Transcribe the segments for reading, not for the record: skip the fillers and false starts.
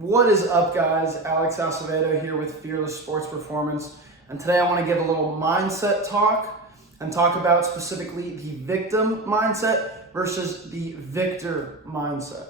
What is up, guys? Alex Acevedo here with Fearless Sports Performance, and today I want to give a little mindset talk and talk about specifically the victim mindset versus the victor mindset.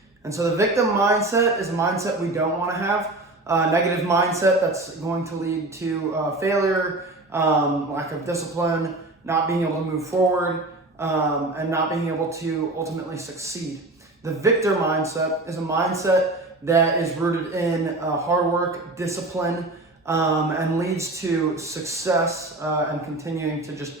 And so the victim mindset is a mindset we don't want to have, a negative mindset that's going to lead to failure, lack of discipline, not being able to move forward, and not being able to ultimately succeed. The victor mindset is a mindset that is rooted in hard work, discipline, and leads to success and continuing to just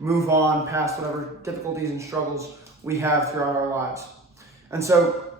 move on past whatever difficulties and struggles we have throughout our lives. And so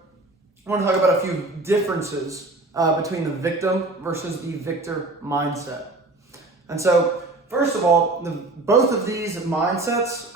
I want to talk about a few differences between the victim versus the victor mindset. And so first of all, both of these mindsets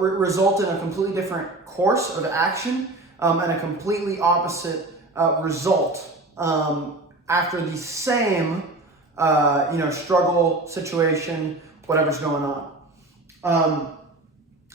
result in a completely different course of action and a completely opposite result after the same struggle, situation, whatever's going on.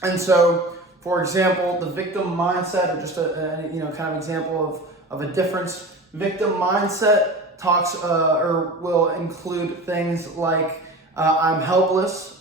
And so, for example, the victim mindset, or just a kind of example of a difference. Victim mindset talks or will include things like I'm helpless.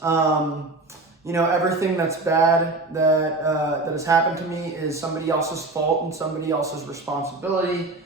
Everything that's bad that has happened to me is somebody else's fault and somebody else's responsibility.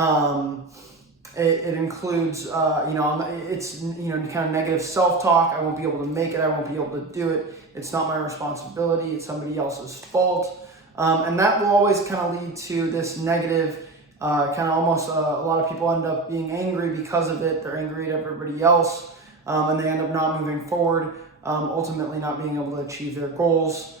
It includes, it's kind of negative self-talk. I won't be able to make it. I won't be able to do it. It's not my responsibility. It's somebody else's fault. And that will always kind of lead to this negative, kind of almost a lot of people end up being angry because of it. They're angry at everybody else, and they end up not moving forward. Ultimately not being able to achieve their goals.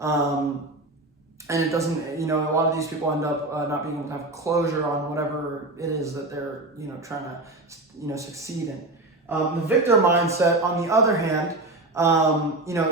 And it doesn't, a lot of these people end up not being able to have closure on whatever it is that they're, trying to, succeed in. The victor mindset, on the other hand,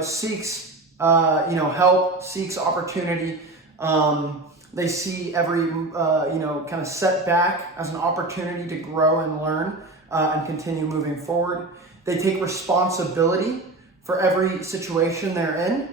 seeks, help, seeks opportunity. They see every, kind of setback as an opportunity to grow and learn and continue moving forward. They take responsibility for every situation they're in.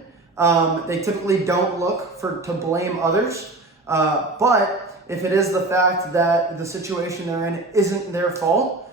They typically don't look to blame others, but if it is the fact that the situation they're in isn't their fault,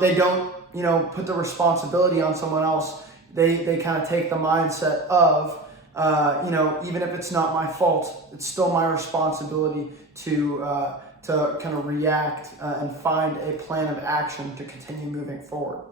they don't, put the responsibility on someone else. They kind of take the mindset of, even if it's not my fault, it's still my responsibility to kind of react and find a plan of action to continue moving forward.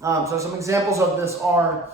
So some examples of this are,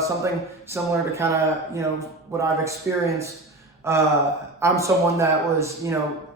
something similar to kind of, what I've experienced. I'm someone that was,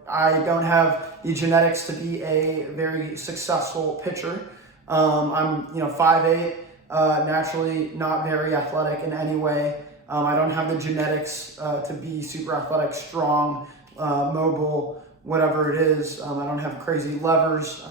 I don't have the genetics to be a very successful pitcher. I'm, 5'8", naturally not very athletic in any way. I don't have the genetics to be super athletic, strong, mobile, whatever it is. I don't have crazy levers.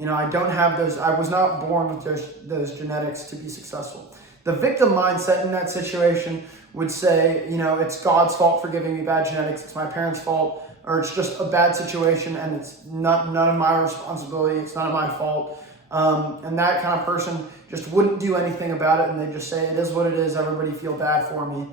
I don't have those. I was not born with those genetics to be successful. The victim mindset in that situation would say, it's God's fault for giving me bad genetics. It's my parents' fault, or it's just a bad situation and it's none of my responsibility. It's none of my fault. And that kind of person just wouldn't do anything about it, and they just say, it is what it is. Everybody feel bad for me.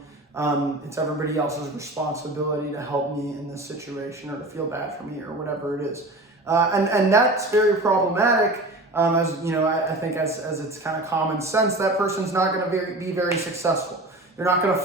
It's everybody else's responsibility to help me in this situation or to feel bad for me or whatever it is. And that's very problematic, as I think as it's kind of common sense. That person's not going to be very successful. They're not going to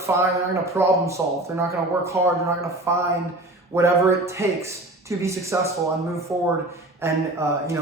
problem solve. They're not going to work hard. They're not going to find whatever it takes to be successful and move forward and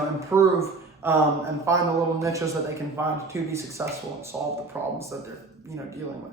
improve and find the little niches that they can find to be successful and solve the problems that they're dealing with.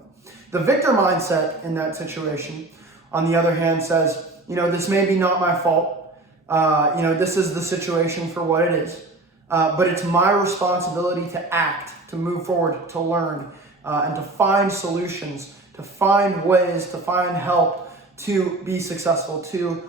The victor mindset in that situation, on the other hand, says, this may be not my fault. This is the situation for what it is. But it's my responsibility to act, to move forward, to learn, and to find solutions, to find ways, to find help to be successful, to,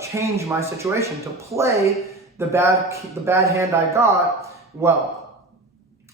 change my situation, to play the bad hand I got well.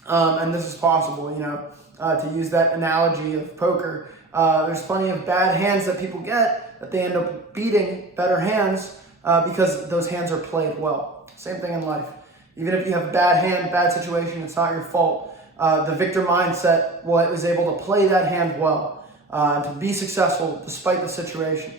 And this is possible, to use that analogy of poker. There's plenty of bad hands that people get that they end up beating better hands because those hands are played well. Same thing in life. Even if you have a bad hand, bad situation, it's not your fault. The victor mindset is able to play that hand well, to be successful despite the situation.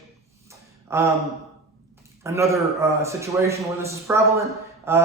Another situation where this is prevalent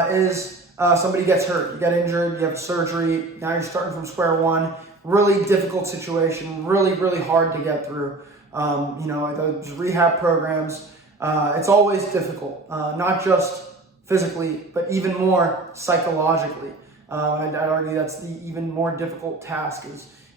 is somebody gets hurt, you get injured, you have surgery, now you're starting from square one. Really difficult situation, really, really hard to get through. Those rehab programs, it's always difficult, not just physically, but even more psychologically. I'd argue that's the even more difficult task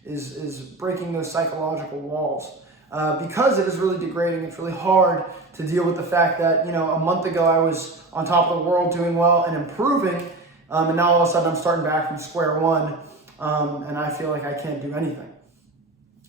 is breaking those psychological walls. Because it is really degrading, it's really hard to deal with the fact that, a month ago I was on top of the world doing well and improving, and now all of a sudden I'm starting back from square one, and I feel like I can't do anything.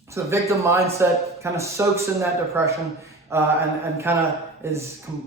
So the victim mindset kind of soaks in that depression and kind of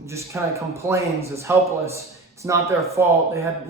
just complains, is helpless. It's not their fault. They had,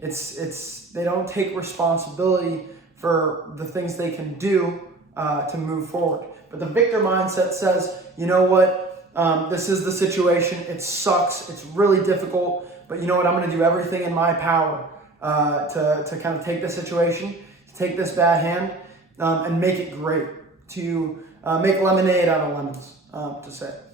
they don't take responsibility for the things they can do to move forward. But the victim mindset says, you know what, this is the situation, it sucks, it's really difficult, but you know what, I'm going to do everything in my power to kind of take this situation, to take this bad hand, and make it great, to make lemonade out of lemons, to say.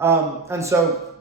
And so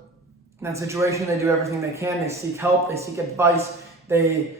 in that situation, they do everything they can, they seek help, they seek advice, they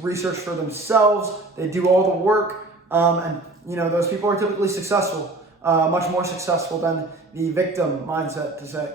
research for themselves, they do all the work, and those people are typically successful, much more successful than the victim mindset, to say.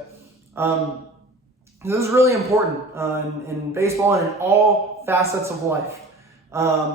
This is really important in baseball and in all facets of life.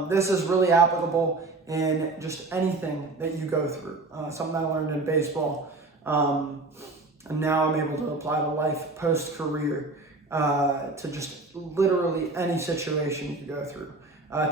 This is really applicable in just anything that you go through. Something I learned in baseball, and now I'm able to apply to life post-career, to just literally any situation you go through.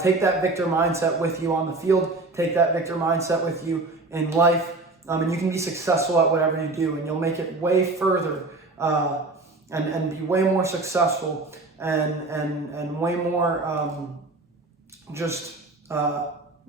Take that victor mindset with you on the field, take that victor mindset with you in life, and you can be successful at whatever you do, and you'll make it way further, and be way more successful and way more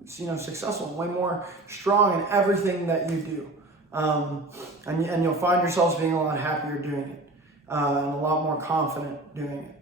successful, way more strong in everything that you do. And you'll find yourselves being a lot happier doing it, and a lot more confident doing it.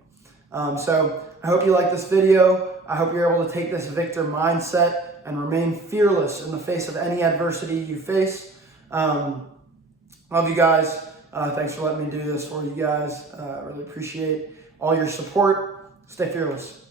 So I hope you like this video. I hope you're able to take this victor mindset and remain fearless in the face of any adversity you face. Love you guys. Thanks for letting me do this for you guys. I really appreciate all your support. Stay fearless.